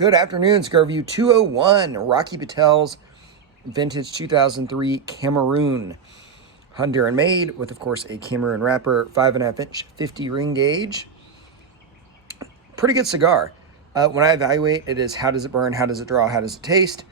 Good afternoon, Cigar Review 201, Rocky Patel's vintage 2003 Cameroon. Honduran made with, of course, a Cameroon wrapper, 5.5 inch, 50 ring gauge. Pretty good cigar. When I evaluate, it is how does it burn, how does it draw, how does it taste.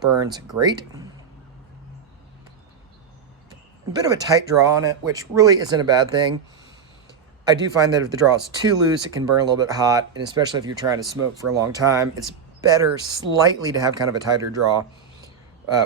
Burns great. A bit of a tight draw on it, which really isn't a bad thing. I do find that if the draw is too loose, it can burn a little bit hot, and especially if you're trying to smoke for a long time, it's better slightly to have kind of a tighter draw,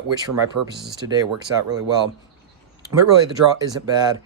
which for my purposes today works out really well. But really, the draw isn't bad.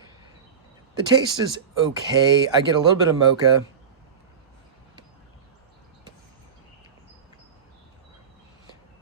The taste is okay. I get a little bit of mocha.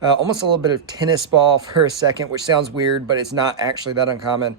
Almost a little bit of tennis ball for a second, which sounds weird, but it's not actually that uncommon.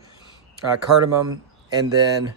Cardamom, and then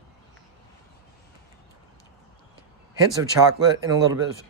hints of chocolate and a little bit of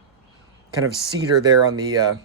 kind of cedar there on the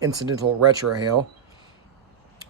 incidental retrohale.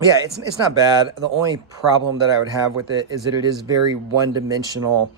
Yeah, it's not bad. The only problem that I would have with it is that it is very one-dimensional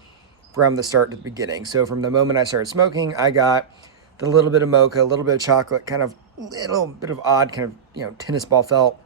from the start to the beginning. So from the moment I started smoking, I got the little bit of mocha, a little bit of chocolate, kind of little bit of odd kind of, tennis ball felt.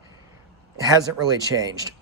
It hasn't really changed.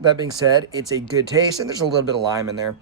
That being said, it's a good taste, and there's a little bit of lime in there.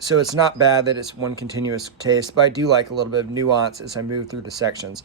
So it's not bad that it's one continuous taste, but I do like a little bit of nuance as I move through the sections.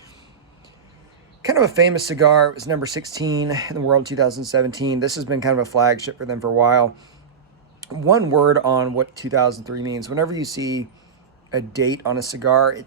Kind of a famous cigar. It was number 16 in the world in 2017. This has been kind of a flagship for them for a while. One word on what 2003 means. Whenever you see a date on a cigar,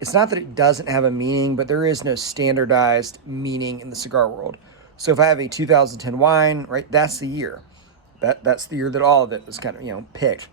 it's not that it doesn't have a meaning, but there is no standardized meaning in the cigar world. So if I have a 2010 wine, right, that's the year. That's the year that all of it was kind of, picked.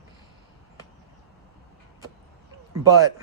But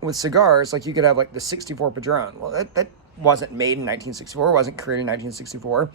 with cigars, like you could have like the 64 Padron. Well, that wasn't made in 1964, wasn't created in 1964.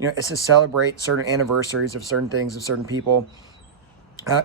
It's to celebrate certain anniversaries of certain things, of certain people.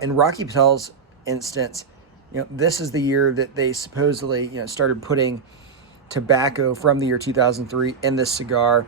In Rocky Patel's instance, this is the year that they supposedly, started putting tobacco from the year 2003 in this cigar.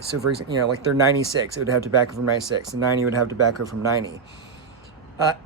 So for example, like they're 96, it would have tobacco from 96, and 90 would have tobacco from 90.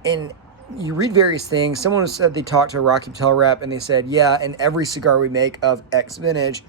And you read various things. Someone said they talked to a Rocky Patel rep, and they said, yeah, in every cigar we make of X vintage,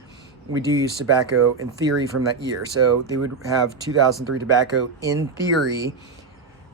we do use tobacco in theory from that year. So they would have 2003 tobacco in theory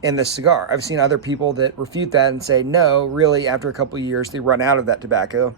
in this cigar. I've seen other people that refute that and say, no, really, after a couple of years, they run out of that tobacco,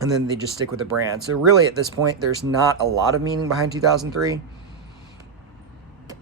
and then they just stick with the brand. So really, at this point, there's not a lot of meaning behind 2003.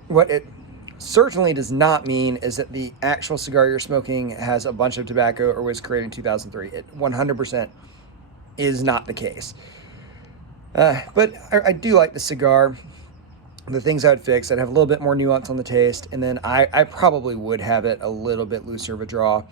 What it certainly does not mean is that the actual cigar you're smoking has a bunch of tobacco or was created in 2003. It 100% is not the case. But I do like the cigar. The things I would fix, I'd have a little bit more nuance on the taste, and then I probably would have it a little bit looser of a draw.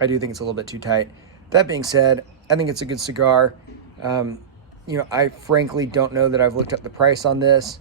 I do think it's a little bit too tight. That being said, I think it's a good cigar. I frankly don't know that I've looked up the price on this.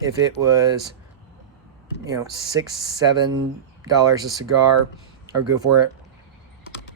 If it was, $6-7 a cigar, I would go for it.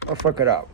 Or fuck it up.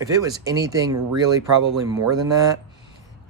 If it was anything really probably more than that,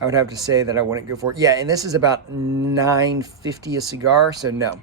I would have to say that I wouldn't go for it. Yeah, and this is about $9.50 a cigar, so no.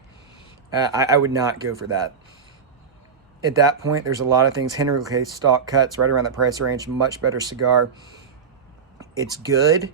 I would not go for that. At that point, there's a lot of things. Henry K. stock cuts right around that price range. Much better cigar. It's good,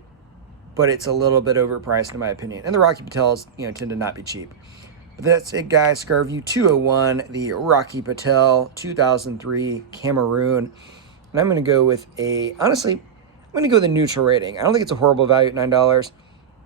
but it's a little bit overpriced in my opinion. And the Rocky Patels, tend to not be cheap. But that's it, guys. Cigar Review 201, the Rocky Patel 2003 Cameroon. And I'm going to go with honestly, I'm going to go with a neutral rating. I don't think it's a horrible value at $9,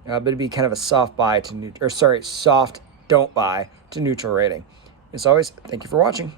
but it'd be kind of a soft buy to soft don't buy to neutral rating. As always, thank you for watching.